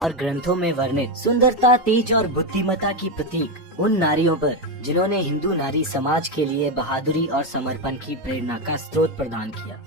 और ग्रंथों में वर्णित सुंदरता, तेज और बुद्धिमत्ता की प्रतीक उन नारियों पर जिन्होंने हिंदू नारी समाज के लिए बहादुरी और समर्पण की प्रेरणा का स्रोत प्रदान किया।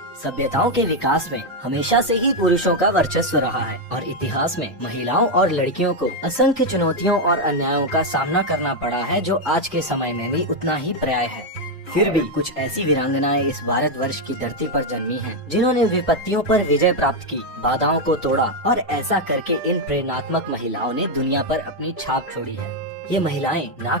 सभ्यताओं के विकास में हमेशा से ही पुरुषों का वर्चस्व रहा है और इतिहास में महिलाओं और लड़कियों को असंख्य चुनौतियों और अन्यायों का सामना करना पड़ा है, जो आज के समय में भी उतना ही पर्याय है। फिर भी कुछ ऐसी वीरांगनाएं इस भारतवर्ष की धरती पर जन्मी हैं, जिन्होंने विपत्तियों पर विजय प्राप्त की, बाधाओं को तोड़ा और ऐसा करके इन प्रेरणात्मक महिलाओं ने दुनिया पर अपनी छाप छोड़ी है। ये महिलाएं न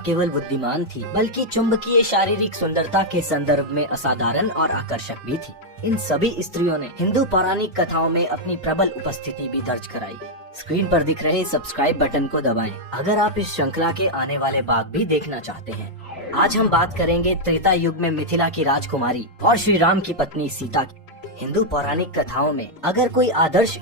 केवल बुद्धिमान थी, बल्कि चुंबकीय शारीरिक सुंदरता के संदर्भ में असाधारण और आकर्षक भी थी। इन सभी स्त्रियों ने हिंदू पौराणिक कथाओं में अपनी प्रबल उपस्थिति भी दर्ज कराई। स्क्रीन पर दिख रहे सब्सक्राइब बटन को दबाएं अगर आप इस श्रृंखला के आने वाले भाग भी देखना चाहते हैं। आज हम बात करेंगे त्रेता युग में मिथिला की राजकुमारी और श्री राम की पत्नी सीता की। हिंदू पौराणिक कथाओं में अगर कोई आदर्श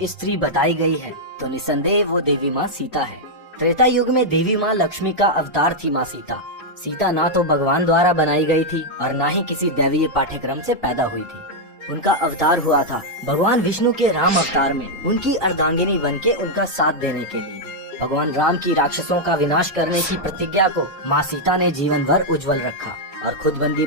स्त्री बताई गई है तो निसंदेह वो देवी माँ सीता है। त्रेता युग में देवी माँ लक्ष्मी का अवतार थी माँ सीता। सीता ना तो भगवान द्वारा बनाई गई थी और ना ही किसी दैवीय पाठ्यक्रम से पैदा हुई थी। उनका अवतार हुआ था भगवान विष्णु के राम अवतार में उनकी अर्धांगिनी बनके उनका साथ देने के लिए। भगवान राम की राक्षसों का विनाश करने की प्रतिज्ञा को माँ सीता ने जीवन भर उज्जवल रखा और खुद बंदी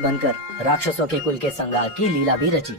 बनकर राक्षसों के कुल के संहार की लीला भी रची।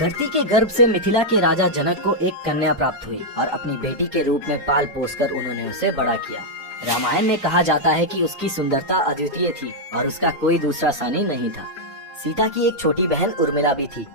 धरती के गर्भ से मिथिला के राजा जनक को एक कन्या प्राप्त हुई और अपनी बेटी के रूप में पाल पोसकर उन्होंने उसे बड़ा किया। रामायण में कहा जाता है कि उसकी सुंदरता अद्वितीय थी और उसका कोई दूसरा सानी नहीं था। सीता की एक छोटी बहन उर्मिला भी थी।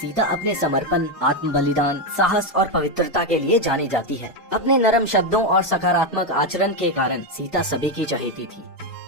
सीता अपने समर्पण, आत्म बलिदान, साहस और पवित्रता के लिए जानी जाती है। अपने नरम शब्दों और सकारात्मक आचरण के कारण सीता सभी की चहेती थी।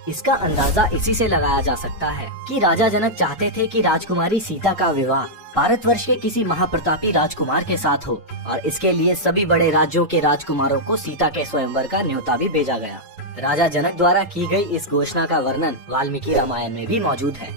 इसका अंदाजा इसी से लगाया जा सकता है कि राजा जनक चाहते थे कि राजकुमारी सीता का विवाह भारतवर्ष के किसी महाप्रतापी राजकुमार के साथ हो और इसके लिए सभी बड़े राज्यों के राजकुमारों को सीता के स्वयंवर का न्योता भी भेजा गया। राजा जनक द्वारा की गई इस घोषणा का वर्णन वाल्मीकि रामायण में भी मौजूद है।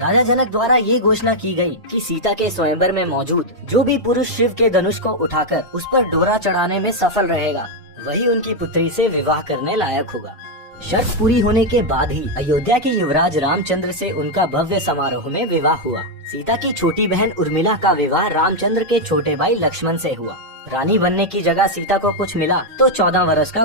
राजा जनक द्वारा ये घोषणा की गई कि सीता के स्वयंवर में मौजूद जो भी पुरुष शिव के धनुष को उठाकर उस पर डोरा चढ़ाने में सफल रहेगा, वही उनकी पुत्री से विवाह करने लायक होगा। शर्त पूरी होने के बाद ही अयोध्या के युवराज रामचंद्र से उनका भव्य समारोह में विवाह हुआ। सीता की छोटी बहन उर्मिला का विवाह रामचंद्र के छोटे भाई लक्ष्मण से हुआ। रानी बनने की जगह सीता को कुछ मिला तो 14 वर्ष का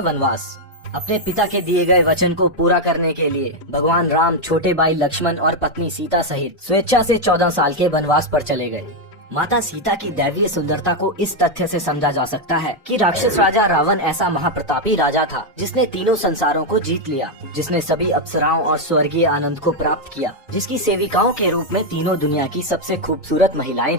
वनवास। अपने पिता के दिए गए वचन को पूरा करने के लिए भगवान राम छोटे भाई लक्ष्मण और पत्नी सीता सहित स्वेच्छा से 14 साल के वनवास पर चले गए। माता सीता की दैवीय सुंदरता को इस तथ्य से समझा जा सकता है कि राक्षस राजा रावण ऐसा महाप्रतापी राजा था जिसने तीनों संसारों को जीत लिया, जिसने सभी अप्सराओं और स्वर्गीय आनंद को प्राप्त किया, जिसकी सेविकाओं के रूप में तीनों दुनिया की सबसे खूबसूरत महिलाएं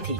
थी।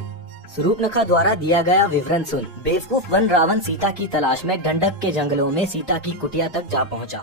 स्वरूपनखा द्वारा दिया गया विवरण सुन बेवकूफ वन रावण सीता की तलाश में गंडक के जंगलों में सीता की कुटिया तक जा पहुंचा।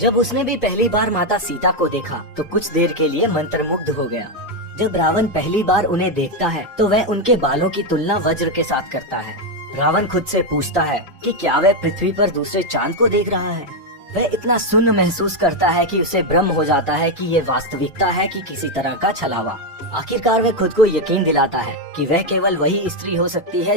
जब उसने भी पहली बार माता सीता को देखा तो कुछ देर के लिए मंत्रमुग्ध हो गया। जब रावण पहली बार उन्हें देखता है तो वह उनके बालों की तुलना वज्र के साथ करता है। रावण खुद से पूछता है कि क्या वह पृथ्वी पर दूसरे चांद को देख रहा है। वह इतना सुन्न महसूस करता है कि उसे भ्रम हो जाता है कि ये वास्तविकता है कि किसी तरह का छलावा। आखिरकार वह खुद को यकीन दिलाता है कि वह केवल वही स्त्री हो सकती है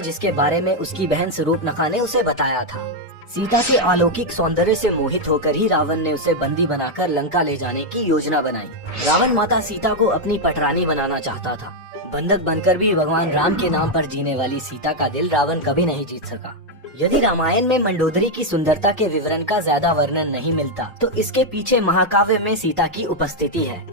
जिसके बारे में उसकी बहन स्वरूपनखा ने उसे बताया था। सीता के अलौकिक सौंदर्य से मोहित होकर ही रावण ने उसे बंदी बनाकर लंका ले जाने की योजना बनाई। रावण माता सीता को अपनी पटरानी बनाना चाहता था। बंधक बनकर भी भगवान राम के नाम पर जीने वाली सीता का दिल रावण कभी नहीं जीत सका। यदि रामायण में मंडोदरी की सुंदरता के विवरण का ज्यादा वर्णन नहीं मिलता तो इसके पीछे महाकाव्य में सीता की उपस्थिति है,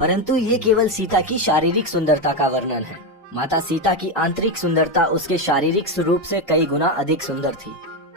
परंतु ये केवल सीता की शारीरिक सुंदरता का वर्णन है। माता सीता की आंतरिक सुंदरता उसके शारीरिक स्वरूप से कई गुना अधिक सुंदर थी।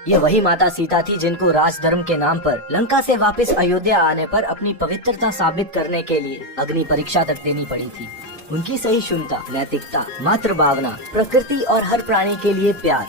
ये वही माता सीता थी जिनको राजधर्म के नाम पर लंका से वापस अयोध्या आने पर अपनी पवित्रता साबित करने के लिए अग्नि परीक्षा तक देनी पड़ी थी। उनकी सहिष्णुता, नैतिकता, मातृ भावना, प्रकृति और हर प्राणी के लिए प्यार,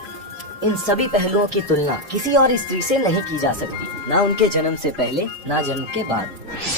इन सभी पहलुओं की तुलना किसी और स्त्री से नहीं की जा सकती, ना उनके जन्म से पहले ना जन्म के बाद।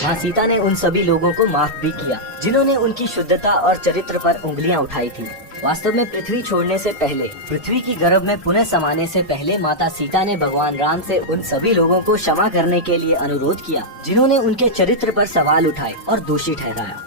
माँ सीता ने उन सभी लोगों को माफ भी किया जिन्होंने उनकी शुद्धता और चरित्र पर उंगलियां उठाई थी। वास्तव में पृथ्वी छोड़ने से पहले, पृथ्वी की गर्भ में पुनः समाने से पहले माता सीता ने भगवान राम से उन सभी लोगों को क्षमा करने के लिए अनुरोध किया जिन्होंने उनके चरित्र पर सवाल उठाए और दोषी ठहराया।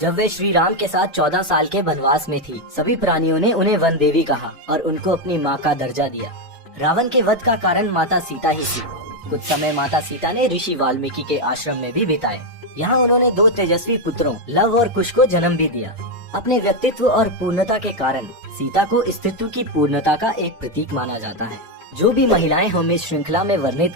जब वे श्री राम के साथ 14 साल के वनवास में थी, सभी प्राणियों ने उन्हें वन देवी कहा और उनको अपनी माँ का दर्जा दिया। रावण के वध का कारण माता सीता ही थी। कुछ समय माता सीता ने ऋषि वाल्मीकि के आश्रम में भी बिताए। यहाँ उन्होंने 2 तेजस्वी पुत्रों लव और कुश को जन्म भी दिया। अपने व्यक्तित्व और पूर्णता के कारण सीता को स्त्रीत्व की पूर्णता का एक प्रतीक माना जाता है। जो भी महिलाएं हम इस श्रृंखला में वर्णित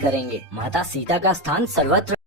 करेंगे, माता सीता का स्थान सर्वत्र